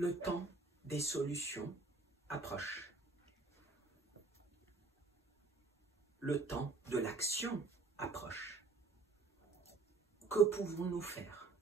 Le temps des solutions approche. Le temps de l'action approche. Que pouvons-nous faire?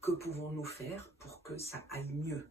Que pouvons-nous faire pour que ça aille mieux?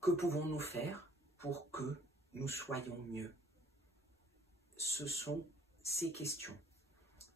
Que pouvons-nous faire pour que nous soyons mieux? Ce sont ces questions.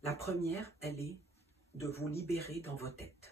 La première, elle est de vous libérer dans vos têtes.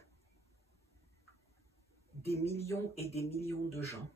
Des millions et des millions de gens,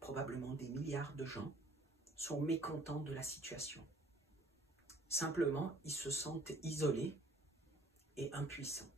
probablement des milliards de gens, sont mécontents de la situation. Simplement, ils se sentent isolés et impuissants.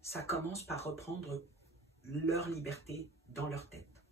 Ça commence par reprendre leur liberté dans leur tête.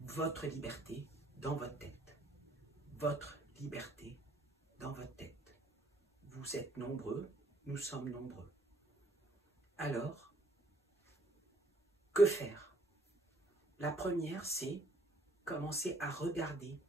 Votre liberté dans votre tête. Votre liberté dans votre tête. Vous êtes nombreux, nous sommes nombreux. Alors, que faire? La première, c'est commencer à regarder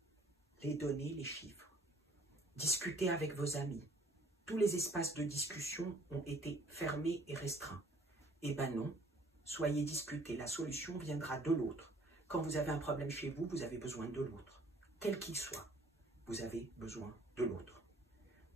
les données, les chiffres. Discuter avec vos amis. Tous les espaces de discussion ont été fermés et restreints. Eh bien non, soyez discutés. La solution viendra de l'autre. Quand vous avez un problème chez vous, vous avez besoin de l'autre. Quel qu'il soit, vous avez besoin de l'autre.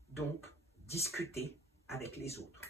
Donc, discutez avec les autres.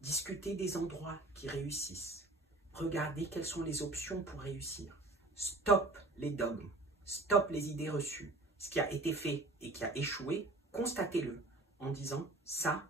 Discutez des endroits qui réussissent. Regardez quelles sont les options pour réussir. Stop les dogmes. Stop les idées reçues. Ce qui a été fait et qui a échoué, constatez-le en disant ça,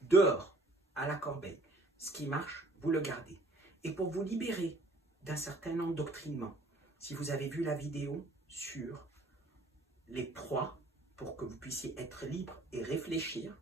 dehors, à la corbeille. Ce qui marche, vous le gardez. Et pour vous libérer d'un certain endoctrinement, si vous avez vu la vidéo sur les proies, pour que vous puissiez être libre et réfléchir,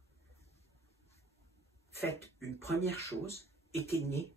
faites une première chose, éteignez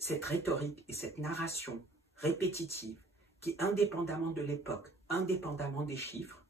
cette rhétorique et cette narration répétitive qui, indépendamment de l'époque, indépendamment des chiffres,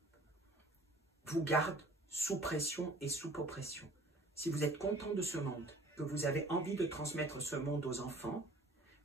vous garde sous pression et sous oppression. Si vous êtes content de ce monde, que vous avez envie de transmettre ce monde aux enfants,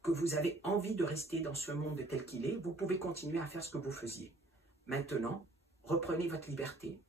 que vous avez envie de rester dans ce monde tel qu'il est, vous pouvez continuer à faire ce que vous faisiez. Maintenant, reprenez votre liberté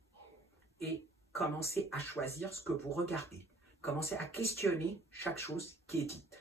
et commencez à choisir ce que vous regardez. Commencez à questionner chaque chose qui est dite.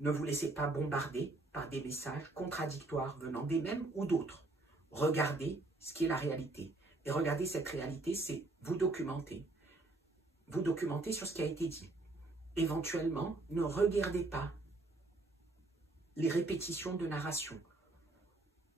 Ne vous laissez pas bombarder par des messages contradictoires venant des mêmes ou d'autres. Regardez ce qui est la réalité. Et regardez cette réalité, c'est vous documenter. Vous documenter sur ce qui a été dit. Éventuellement, ne regardez pas les répétitions de narration.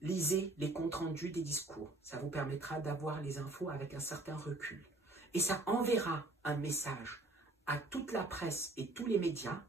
Lisez les comptes rendus des discours. Ça vous permettra d'avoir les infos avec un certain recul. Et ça enverra un message à toute la presse et tous les médias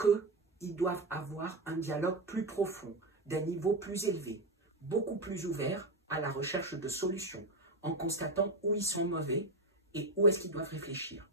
qu'ils doivent avoir un dialogue plus profond, d'un niveau plus élevé, beaucoup plus ouvert à la recherche de solutions, en constatant où ils sont mauvais et où est-ce qu'ils doivent réfléchir.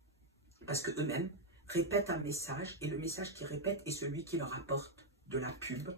Parce qu'eux-mêmes répètent un message, et le message qu'ils répètent est celui qui leur apporte de la pub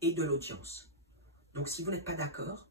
et de l'audience. Donc si vous n'êtes pas d'accord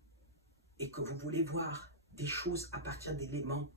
et que vous voulez voir des choses à partir d'éléments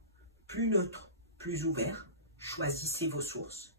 plus neutres, plus ouverts, choisissez vos sources,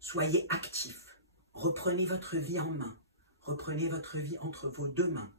soyez actifs. Reprenez votre vie en main. Reprenez votre vie entre vos deux mains.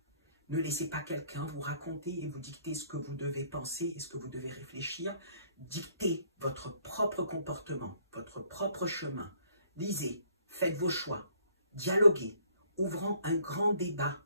Ne laissez pas quelqu'un vous raconter et vous dicter ce que vous devez penser et ce que vous devez réfléchir. Dictez votre propre comportement, votre propre chemin. Lisez, faites vos choix, dialoguez, ouvrant un grand débat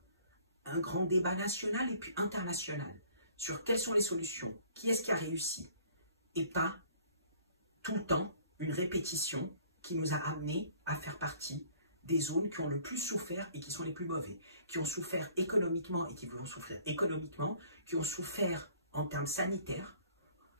national et puis international, sur quelles sont les solutions, qui est-ce qui a réussi, et pas tout le temps une répétition qui nous a amenés à faire partie des zones qui ont le plus souffert et qui sont les plus mauvais, qui ont souffert économiquement et qui vont souffrir économiquement, qui ont souffert en termes sanitaires,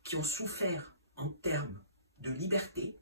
qui ont souffert en termes de liberté,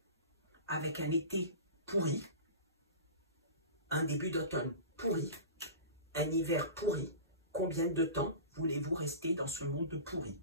avec un été pourri, un début d'automne pourri, un hiver pourri. Combien de temps voulez-vous rester dans ce monde pourri?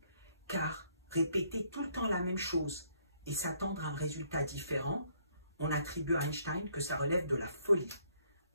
Car répéter tout le temps la même chose et s'attendre à un résultat différent, on attribue à Einstein que ça relève de la folie.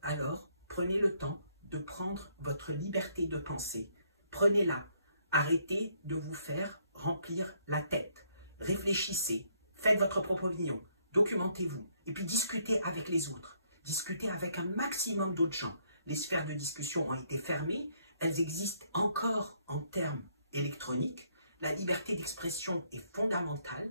Alors, prenez le temps de prendre votre liberté de penser. Prenez-la. Arrêtez de vous faire remplir la tête. Réfléchissez. Faites votre propre opinion. Documentez-vous. Et puis discutez avec les autres. Discutez avec un maximum d'autres gens. Les sphères de discussion ont été fermées. Elles existent encore en termes électroniques. La liberté d'expression est fondamentale.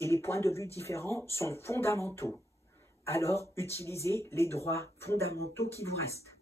Et les points de vue différents sont fondamentaux. alors utilisez les droits fondamentaux qui vous restent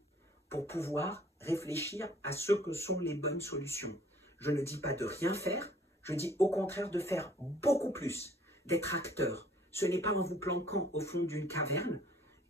pour pouvoir réfléchir à ce que sont les bonnes solutions. Je ne dis pas de rien faire, je dis au contraire de faire beaucoup plus, d'être acteur. Ce n'est pas en vous planquant au fond d'une caverne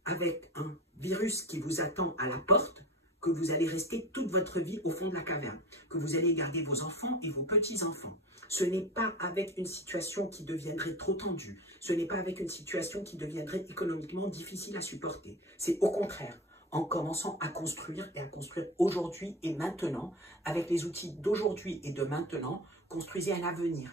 avec un virus qui vous attend à la porte que vous allez rester toute votre vie au fond de la caverne, que vous allez garder vos enfants et vos petits-enfants. Ce n'est pas avec une situation qui deviendrait trop tendue, ce n'est pas avec une situation qui deviendrait économiquement difficile à supporter. C'est au contraire en commençant à construire et à construire aujourd'hui et maintenant, avec les outils d'aujourd'hui et de maintenant, construisez un avenir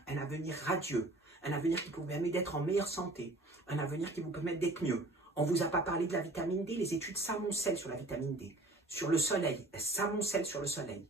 radieux, un avenir qui vous permet d'être en meilleure santé, un avenir qui vous permet d'être mieux. On ne vous a pas parlé de la vitamine D, les études s'amoncellent sur la vitamine D, sur le soleil, elles s'amoncellent sur le soleil,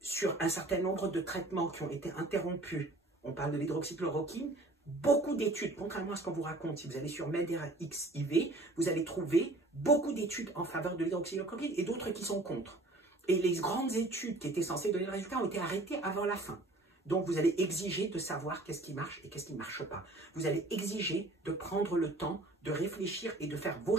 sur un certain nombre de traitements qui ont été interrompus. On parle de l'hydroxychloroquine, beaucoup d'études, contrairement à ce qu'on vous raconte, si vous allez sur MEDRXIV, vous allez trouver beaucoup d'études en faveur de l'hydroxychloroquine et d'autres qui sont contre. Et les grandes études qui étaient censées donner le résultat ont été arrêtées avant la fin. Donc, vous allez exiger de savoir qu'est-ce qui marche et qu'est-ce qui ne marche pas. Vous allez exiger de prendre le temps de réfléchir et de faire vos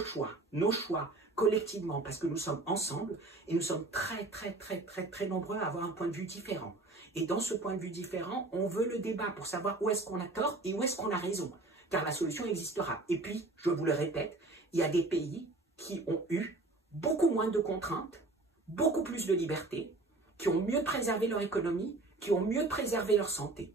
choix, nos choix, collectivement, parce que nous sommes ensemble et nous sommes très nombreux à avoir un point de vue différent. Et dans ce point de vue différent, on veut le débat pour savoir où est-ce qu'on a tort et où est-ce qu'on a raison. Car la solution existera. Et puis, je vous le répète, il y a des pays qui ont eu beaucoup moins de contraintes, beaucoup plus de liberté, qui ont mieux préservé leur économie, qui ont mieux préservé leur santé.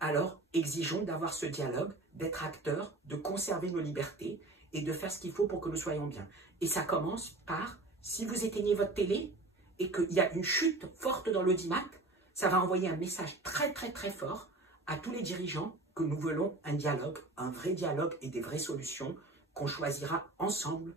Alors, exigeons d'avoir ce dialogue, d'être acteurs, de conserver nos libertés et de faire ce qu'il faut pour que nous soyons bien. Et ça commence par, si vous éteignez votre télé et qu'il y a une chute forte dans l'audimat, ça va envoyer un message très fort à tous les dirigeants que nous voulons un dialogue, un vrai dialogue et des vraies solutions qu'on choisira ensemble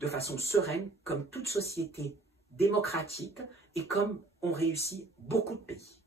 de façon sereine, comme toute société démocratique et comme ont réussi beaucoup de pays.